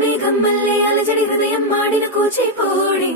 మేఘం మల్లే అలజడి హృదయం మాడిన కూచిపోడి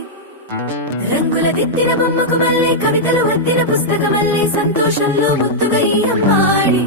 రంగుల దిద్దిన బొమ్మకు మల్లే కవితలు వద్దిన పుస్తకమల్లే సంతోషంలో ముద్దుగా ఈ అమ్మాడి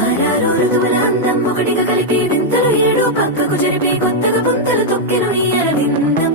ఆరారు ఋతువుల అందం ఒకటిగా కలిపి వింతలు ఏడు పక్కకు జరిపే కొత్తగా పుంతలు తొక్కెను ఈ అరవిందం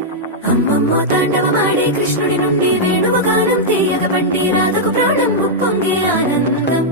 అమ్మమ్మో తాండవమాడే కృష్ణుడి నుండి వేణువ గానం తీయగ పండి రాధకు ప్రాణం ఉప్పొంగే ఆనందం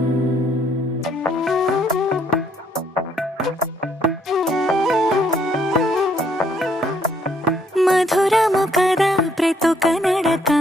మధురము కదా ప్రతొక నడక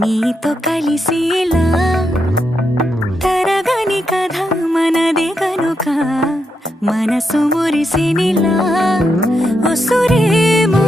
నీతో కలిసేలా తరగని కథ మనదే కనుక మనసు మురిసినిలా ఉసురేమో